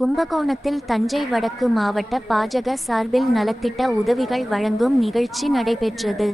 கும்பகோணத்தில் தஞ்சை வடக்கு மாவட்ட பாஜக சார்பில் நலத்திட்ட உதவிகள் வழங்கும் நிகழ்ச்சி நடைபெற்றது.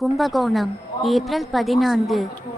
கும்பகோணம் ஏப்ரல் 14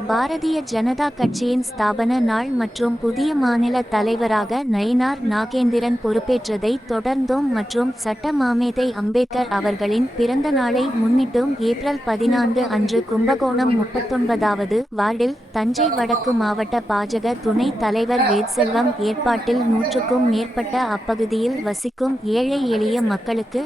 பாரதிய ஜனதா கட்சியின் ஸ்தாபன நாள் மற்றும் புதிய மாநில தலைவராக நயினார் நாகேந்திரன் பொறுப்பேற்றதை தொடர்ந்தும் மற்றும் சட்ட மாமேதை அம்பேத்கர் அவர்களின் பிறந்த நாளை முன்னிட்டும் ஏப்ரல் 14 அன்று கும்பகோணம் 39வது வார்டில் தஞ்சை வடக்கு மாவட்ட பாஜக துணை தலைவர் வேட்செல்வம் ஏற்பாட்டில் 100க்கும் மேற்பட்ட அப்பகுதியில் வசிக்கும் ஏழை எளிய மக்களுக்கு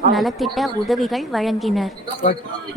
நலத்திட்ட உதவிகள் வழங்கினர்.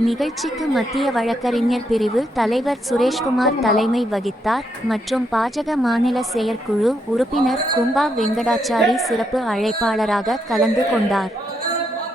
நிகழ்ச்சிக்கு மத்திய வழக்கறிஞர் பிரிவு தலைவர் சுரேஷ்குமார் தலைமை வகித்தார் மற்றும் பாஜக மாநில செயற்குழு உறுப்பினர் கும்பா வெங்கடாச்சாரி சிறப்பு அழைப்பாளராக கலந்து கொண்டார்.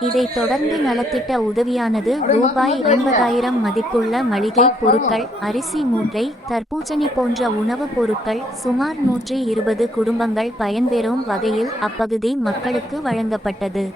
இதைத் தொடர்ந்து நலத்திட்ட உதவியானது ரூபாய் 50,000 மதிப்புள்ள மளிகை பொருட்கள், அரிசி மூட்டை, தர்பூசணி போன்ற உணவுப் பொருட்கள் சுமார் 120 குடும்பங்கள் பயன்பெறும் வகையில் அப்பகுதி மக்களுக்கு வழங்கப்பட்டது.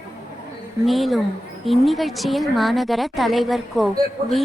மேலும் இந்நிகழ்ச்சியில் மாநகர தலைவர் கோ. வி.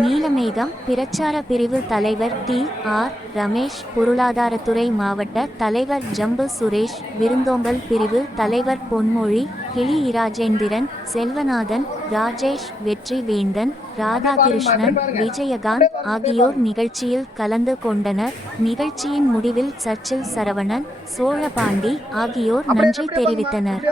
நீலமேகம், பிரச்சார பிரிவு தலைவர் டி. ஆர். ரமேஷ், பொருளாதாரத்துறை மாவட்ட தலைவர் ஜம்பு சுரேஷ், விருந்தோம்பல் பிரிவு தலைவர் பொன்மொழி, கிளி இராஜேந்திரன், செல்வநாதன், ராஜேஷ், வெற்றி வேந்தன், ராதாகிருஷ்ணன், விஜயகாந்த் ஆகியோர் நிகழ்ச்சியில் கலந்து கொண்டனர். நிகழ்ச்சியின் முடிவில் சர்ச்சில் சரவணன், சோழபாண்டி ஆகியோர் நன்றி தெரிவித்தனர்.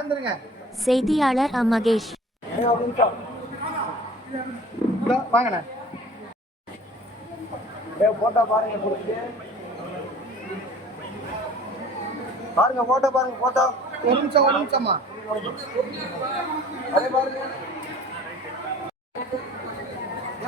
செய்தியாளர் மகேஷ். பாருங்க போட்டோ, பாருங்க போட்டோ. ஒரு நிமிஷமா அதே பாருங்க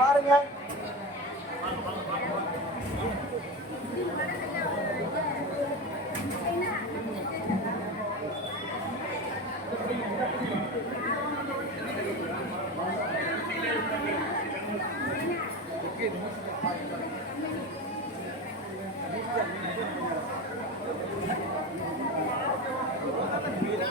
பாருங்க.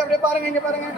அப்படியே பாருங்க, இங்க பாருங்க.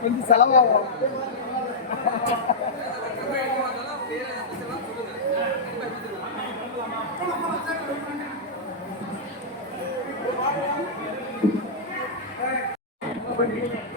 கொஞ்சம் செலவாகும்.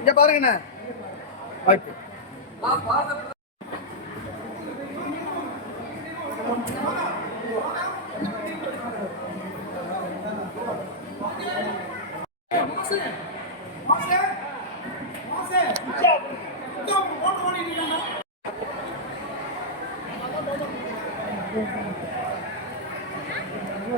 இங்க பாருங்கண்ணா.